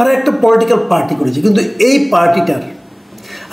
তারা একটা political party করেছে, কিন্তু এই পার্টিটার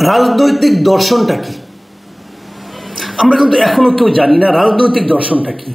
রাজনৈতিক দর্শনটা কি আমরা কিন্তু এখনো কেউ জানি না। রাজনৈতিক দর্শনটা কি?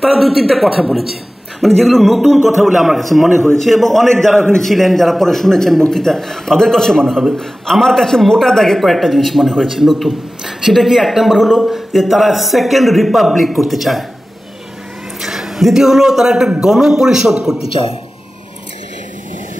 তারা 2-3টা কথা বলেছে, মানে যেগুলো নতুন কথা বলে আমার কাছে মনে হয়েছে, এবং অনেক যারা ওখানে ছিলেন, যারা পরে শুনেছেন বক্তৃতা, তাদের কাছে মনে হবে। আমার কাছে মোটা দাগে কয়েকটা জিনিস মনে হয়েছে নতুন। সেটা কি? 1 নম্বর হলো যে তারা সেকেন্ড রিপাবলিক করতে চায়। দ্বিতীয় হলো তারা একটা গণপরিষদ করতে চায়।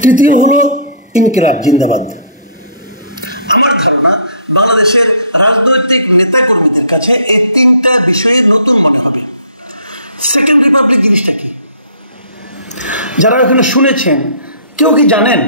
তৃতীয় হলো ইনকিলাব জিন্দাবাদ। আমার ধারণা বাংলাদেশের রাজনৈতিক নেতাকর্মীদের কাছে এই 3টা বিষয়ে নতুন মনে হবে। সেকেন্ড রিপাবলিক জিনিসটা কি? যারা এখানে শুনেছেন কেউ কি জানেন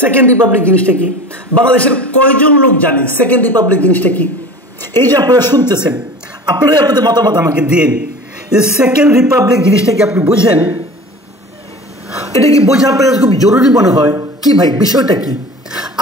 সেকেন্ড রিপাবলিক জিনিসটা কি? বাংলাদেশের কয়জন লোক জানে সেকেন্ড রিপাবলিক জিনিসটা কি? এই যে আপনারা শুনতেছেন, আপনারাই আপনাদের মতামত আমাকে দিন যে সেকেন্ড রিপাবলিক জিনিসটা কি আপনি বুঝেন? এটা কি বোঝা আপনার কাছে খুব জরুরি মনে হয় কি? ভাই, বিষয়টা কি?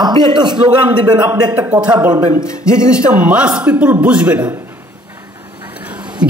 আপনি একটা স্লোগান দিবেন, আপনি একটা কথা বলবেন, যে জিনিসটা মাস পিপুল বুঝবে না,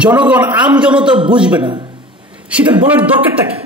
জনগণ আম জনতা বুঝবে না, সেটা বলার দরকারটা কি?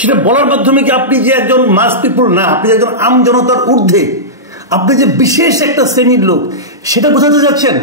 সেটা বলার মাধ্যমে কি আপনি যে একজন মাস পিপুল না, আপনি একজন আম জনতার ঊর্ধ্বে, আপনি যে বিশেষ একটা শ্রেণীর লোক, সেটা বোঝাতে যাচ্ছেন?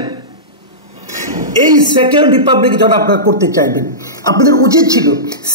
এই সেকেন্ড রিপাবলিক যারা আপনারা করতে চাইবেন, আপনাদের উচিত ছিল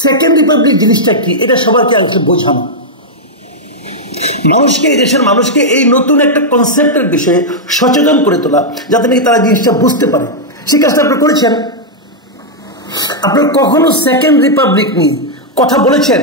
সেকেন্ড রিপাবলিক জিনিসটা কি এটা সবাইকে আগে বোঝানো, মানুষকে, এই দেশের মানুষকে এই নতুন একটা কনসেপ্টের বিষয়ে সচেতন করে তোলা, যাতে নাকি তারা জিনিসটা বুঝতে পারে। সেই কাজটা আপনারা করেছেন? আপনারা কখনো সেকেন্ড রিপাবলিক নিয়ে কথা বলেছেন?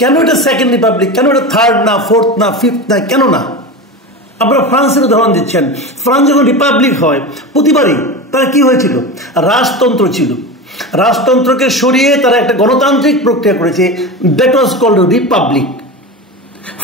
কেন এটা সেকেন্ড রিপাবলিক? কেন এটা থার্ড না, ফোর্থ না, ফিফথ না? কেন না? আপনারা ফ্রান্সের উদাহরণ দিচ্ছেন। ফ্রান্স যখন রিপাবলিক হয়, প্রতিবারই তারা কি হয়েছিল? রাজতন্ত্র ছিল। রাজতন্ত্রকে সরিয়ে তারা একটা গণতান্ত্রিক প্রক্রিয়া করেছে, that was called republic.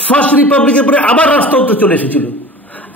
First রিপাবলিকের পরে আবার রাজতন্ত্র চলে এসেছিল,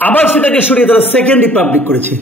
আবার সেটাকে সরিয়ে তারা সেকেন্ড রিপাবলিক করেছে।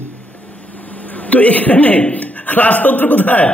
তো এখানে রাজতন্ত্র কোথায়?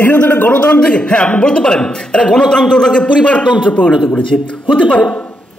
এখানে তো একটা গণতান্ত্রিক, হ্যাঁ আপনি বলতে পারেন এরা গণতন্ত্রটাকে পরিবারতন্ত্রে পরিণত করেছে, হতে পারে,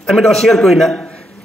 আমি এটা অস্বীকার করি না।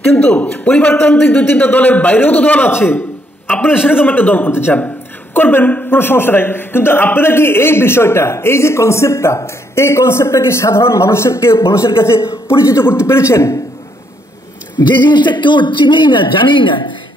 কিন্তু পরিবারতান্ত্রিক 2-3টা দলের বাইরেও তো দল আছে, আপনারা সেরকম একটা দল করতে চান, করবেন, কোনো সমস্যা নাই। কিন্তু আপনারা কি এই বিষয়টা, এই যে কনসেপ্টটা, এই কনসেপ্টটাকে সাধারণ মানুষের কাছে পরিচিত করতে পেরেছেন? যে জিনিসটা কেউ চিনেই না, জানেই না,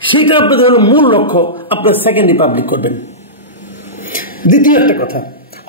সেইটা আপনাদের হলো মূল লক্ষ্য, আপনারা সেকেন্ড রিপাবলিক করবেন। দ্বিতীয় একটা কথা,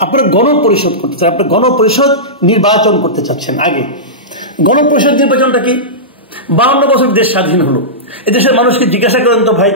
আপনারা গণপরিষদ করতে চান, আপনারা গণপরিষদ নির্বাচন করতে চাচ্ছেন। আগে গণপরিষদ নির্বাচনটা কি? 52 বছর দেশ স্বাধীন হলো, এদেশের মানুষকে জিজ্ঞাসা করেন তো ভাই,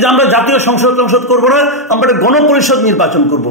যে আমরা জাতীয় সংসদ করবো না, আমরা গণপরিষদ নির্বাচন করব।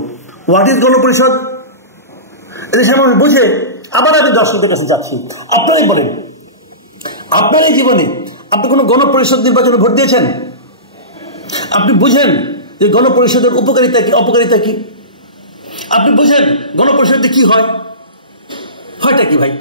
হোয়াট ইজ গণপরিষদ? এদেশের মানুষ বুঝে? আবার আমি দর্শকদের কাছে যাচ্ছি, আপনারাই বলেন, আপনার এই জীবনে আপনি কোনো গণপরিষদ নির্বাচনে ভোট দিয়েছেন? আপনি বুঝেন যে গণপরিষদের উপকারিতা কি, অপকারিতা কি? আপনি বুঝেন গণপরিষদে কি হয়, হয়টা কি? ভাই,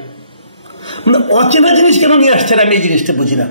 মানে অচেনা জিনিস কেন নিয়ে আসছেন? আমি এই জিনিসটা বুঝি না।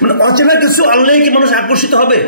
মানে অচেনা কিছু আনলেই কি মানুষ আকর্ষিত হবে?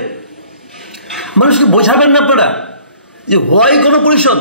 মানুষকে বোঝাবেন না আপনারা যে হোয়াই গণপরিষদ?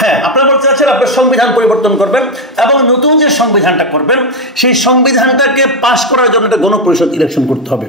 হ্যাঁ, আপনারা বলতে চাচ্ছেন আপনার সংবিধান পরিবর্তন করবেন এবং নতুন যে সংবিধানটা করবেন, সেই সংবিধানটাকে পাশ করার জন্য একটা গণপরিষদ ইলেকশন করতে হবে।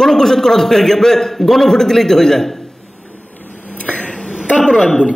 গণপরিষদ করা দরকার কি? আপনি গণভোটে দিলেই তো হয়ে যায়। তারপরে আমি বলি,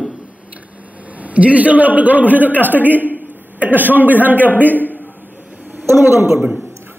জিনিসটা হলো আপনি গণপরিষদের কাজটা কি? একটা সংবিধানকে আপনি অনুমোদন করবেন,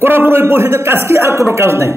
করার পর ওই পরিষদের কাজ কি? আর কোনো কাজ নাই,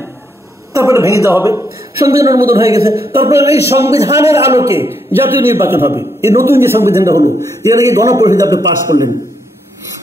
তারপরে ভেঙে দেওয়া হবে। সংবিধান অনুমোদন হয়ে গেছে, তারপরে এই সংবিধানের আলোকে জাতীয় নির্বাচন হবে। এই নতুন যে সংবিধানটা হলো, যেটা নাকি গণপরিষদ আপনি পাস করলেন,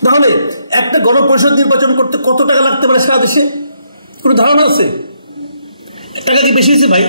তাহলে একটা গণপরিষদ নির্বাচন করতে কত টাকা লাগতে পারে সারা দেশে? কোনো ধারণা আছে? টাকা কি বেশি হয়েছে ভাই?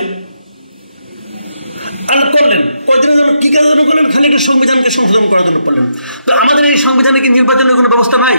আর করলেন কয়দিনের জন্য, কি কাজের জন্য করলেন? খালি একটা সংবিধানকে সংশোধন করার জন্য করলেন। তো আমাদের এই সংবিধানে কি নির্বাচনের কোনো ব্যবস্থা নাই?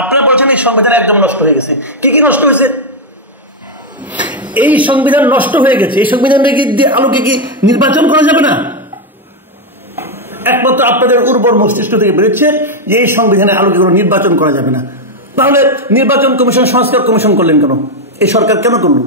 আপনারা বলছেন এই সংবিধান একদম নষ্ট হয়ে গেছে। কি কি নষ্ট হয়েছে? এই সংবিধান নষ্ট হয়ে গেছে, এই সংবিধানটা কি আলোকে কি নির্বাচন করা যাবে না? একমাত্র আপনাদের উর্বর মস্তিষ্ক থেকে বেরোচ্ছে যে এই সংবিধানের আলোকে কোনো নির্বাচন করা যাবে না। তাহলে নির্বাচন কমিশন, সংস্কার কমিশন করলেন কেন? এই সরকার কেন করলো?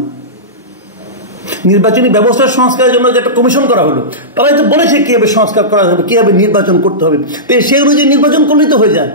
নির্বাচনী ব্যবস্থার সংস্কারের জন্য যে একটা কমিশন করা হলো, তারাই তো বলেছে কিভাবে সংস্কার করা হবে, কিভাবে নির্বাচন করতে হবে। তো সেই অনুযায়ী নির্বাচন করলেই তো হয়ে যায়।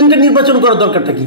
দুইটা নির্বাচন করার দরকারটা কি?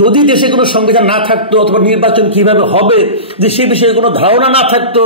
যদি দেশে কোনো সংবিধান না থাকতো, অথবা নির্বাচন কিভাবে হবে যে সেই বিষয়ে কোনো ধারণা না থাকতো,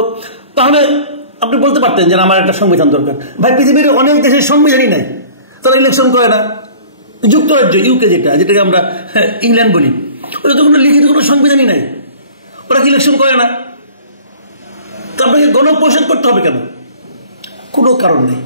তাহলে আপনি বলতে পারতেন যে আমার একটা সংবিধান দরকার। ভাই, পৃথিবীর অনেক দেশের সংবিধানই নাই, তারা ইলেকশন করে না, যুক্তরাজ্য ইউকে যেটাকে আমরা ইংল্যান্ড বলি, ওটা তো কোনো লিখিত কোনো সংবিধানই নাই, ওরা কি ইলেকশন করে না? তো আপনাকে গণপরিষদ করতে হবে কেন? কোনো কারণ নেই।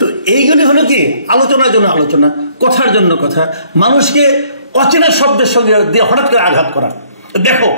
তো এইগুলি হলো কি আলোচনার জন্য আলোচনা, কথার জন্য কথা, মানুষকে অচেনা শব্দের সঙ্গে দিয়ে হঠাৎ করে আঘাত করা। দেখো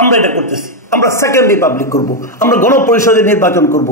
আমরা এটা করতেছি, আমরা সেকেন্ড রিপাবলিক করব, আমরা গণপরিষদে নির্বাচন করব।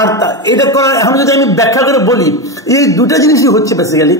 আর এটা করা এখন যদি আমি ব্যাখ্যা করে বলি, এই দুটা জিনিসই হচ্ছে বেসিক্যালি।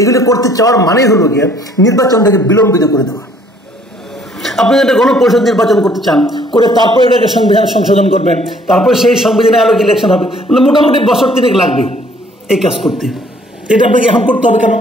এগুলো করতে চাওয়ার মানে হলো গিয়ে নির্বাচনটাকে বিলম্বিত করে দেওয়া। আপনি একটা গণপরিষদ নির্বাচন করতে চান, করে তারপরে এটাকে সংবিধান সংশোধন করবেন, তারপরে সেই সংবিধানে আলোকে ইলেকশন হবে, বলে মোটামুটি বছর 3 লাগবে এই কাজ করতে। এটা আপনাকে এখন করতে হবে কেন?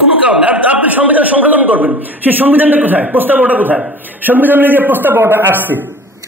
কোনো কারণ। আর আপনি সংবিধান সংশোধন করবেন, সেই সংবিধানটা কোথায়? প্রস্তাবটা কোথায়? সংবিধানের যে প্রস্তাবটা আসছে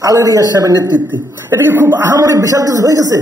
আলী রিয়াজ সাহেবের নেতৃত্বে, এটা কি খুব আহামরি বিশাল কিছু হয়ে গেছে?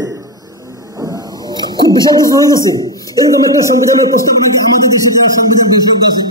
খুব বিশাল কিছু হয়ে গেছে? এরকম একটা সংবিধানের প্রস্তাব আমাদের দেশে সংবিধান আছে,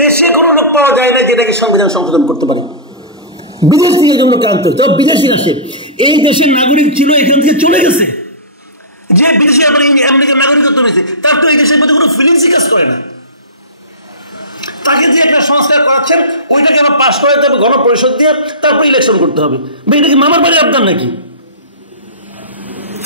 দেশে কোনো লোক পাওয়া যায় না যেটাকে সংবিধান সংশোধন করতে পারে। বিদেশ থেকে একজন লোককে আনতে হচ্ছে, বিদেশি আসে, এই দেশের নাগরিক ছিল এখান থেকে চলে গেছে, যে বিদেশি আবার আমেরিকার নাগরিকত্ব নিয়েছে, তার তো এই দেশের প্রতি কোনো ফিলিংসই কাজ করে না। তাকে যে একটা সংস্কার করাচ্ছেন, ওইটাকে আবার পাশ করাতে হবে গণপরিষদ দিয়ে, তারপর ইলেকশন করতে হবে। এটা কি মামার বাড়ি আবদার নাকি?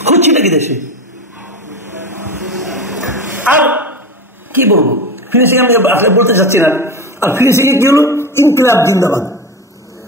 হচ্ছে নাকি দেশে? আর কি বলবো, ফিনিশিং আমি বলতে চাচ্ছি না। আর ফিনিশিং এ কি হলো? ইনকিলাব জিন্দাবাদ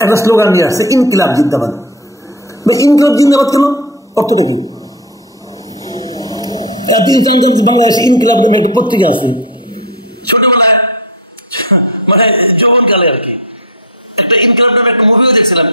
একটা স্লোগান নিয়ে আসছে, ইনকিলাব জিন্দাবাদ। ইনকিলাব জিন্দাবাদ কেন? অর্থটা কি? বাংলাদেশে ইনকিলাব নামে একটা পত্রিকা আছে, ছোটবেলায় মানে যৌবনকালে আর কি, একটা ইনকিলাব নামে একটা মুভিও দেখছিলাম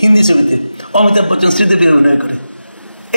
হিন্দি ছবিতে, অমিতাভ বচ্চন স্মৃতিতে অভিনয় করে।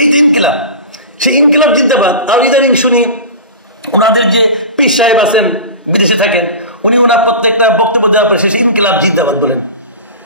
এই যে ইনকিলাব, সেই ইনকিলাব জিন্দাবাদ। আর ইদানিং শুনি ওনাদের যে পীর সাহেব আছেন, বিদেশে থাকেন, উনি ওনার প্রত্যেকটা বক্তব্য দেওয়ার পরে শেষে ইনকিলাব জিন্দাবাদ বলেন।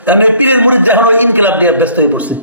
কারণ পীরের মুরিদ এখন ইনকিলাব নিয়ে ব্যস্ত হয়ে পড়ছে।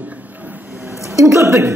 ইনকিলাবটা কি?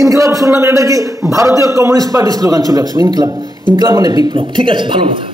ইনকিলাব শুনলাম এটা কি ভারতীয় কমিউনিস্ট পার্টির স্লোগান ছিল একসময়। ইনকিলাব, ইনকিলাব মানে বিপ্লব, ঠিক আছে, ভালো কথা।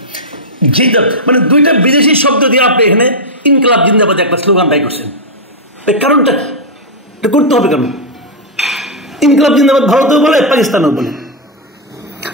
জিন্দাবাদ মানে দুইটা বিদেশি শব্দ দিয়ে আপনি এখানে ইনকিলাব জিন্দাবাদ একটা স্লোগান বাই করছেন। কারণটা কি? এটা করতে হবে কেন? ইনকিলাব জিন্দাবাদ ভারতেও বলে, পাকিস্তানেও বলে।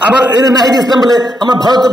আবার এর নাহিদ ইসলাম বলে আমরা ভারতের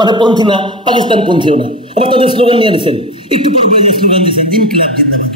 মানে পন্থী না, পাকিস্তান পন্থীও না। আবার তাদের স্লোগান নিয়ে নিয়েছেন, একটু পর স্লোগান দিয়েছেন ইনকিলাব জিন্দাবাদ।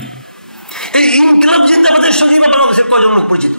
এই ইনকিলাব জিন্দাবাদের সঙ্গে বাংলাদেশের কয়জন লোক পরিচিত?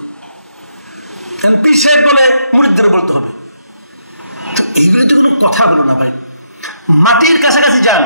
পীর সাহেব বলে মুরিদদের বলতে হবে। তো এইগুলি তো কোনো কথা হলো না ভাই। মাটির কাছাকাছি যান।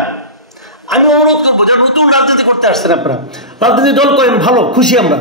আমি অনুরোধ করবো যারা নতুন রাজনীতি করতে আসছেন, আপনারা রাজনীতি দল করেন, ভালো, খুশি আমরা।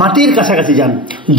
মাটির কাছাকাছি যান,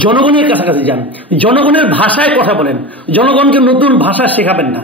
জনগণের কাছাকাছি যান, জনগণের ভাষায় কথা বলেন। জনগণকে নতুন ভাষা শেখাবেন না,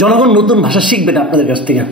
জনগণ নতুন ভাষা শিখবে না আপনাদের কাছ থেকে।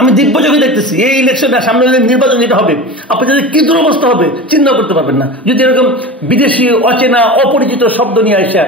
আমি দিগ্গজকে দেখতেছি, এই ইলেকশনটা সামনে নির্বাচন যেটা হবে, আপনি যদি কি দুরবস্থা হবে চিন্তা করতে পারবেন না, যদি এরকম বিদেশি অচেনা অপরিচিত শব্দ নিয়ে আসা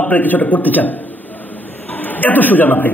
আপনারা কিছুটা করতে চান। এত সোজা না ভাই।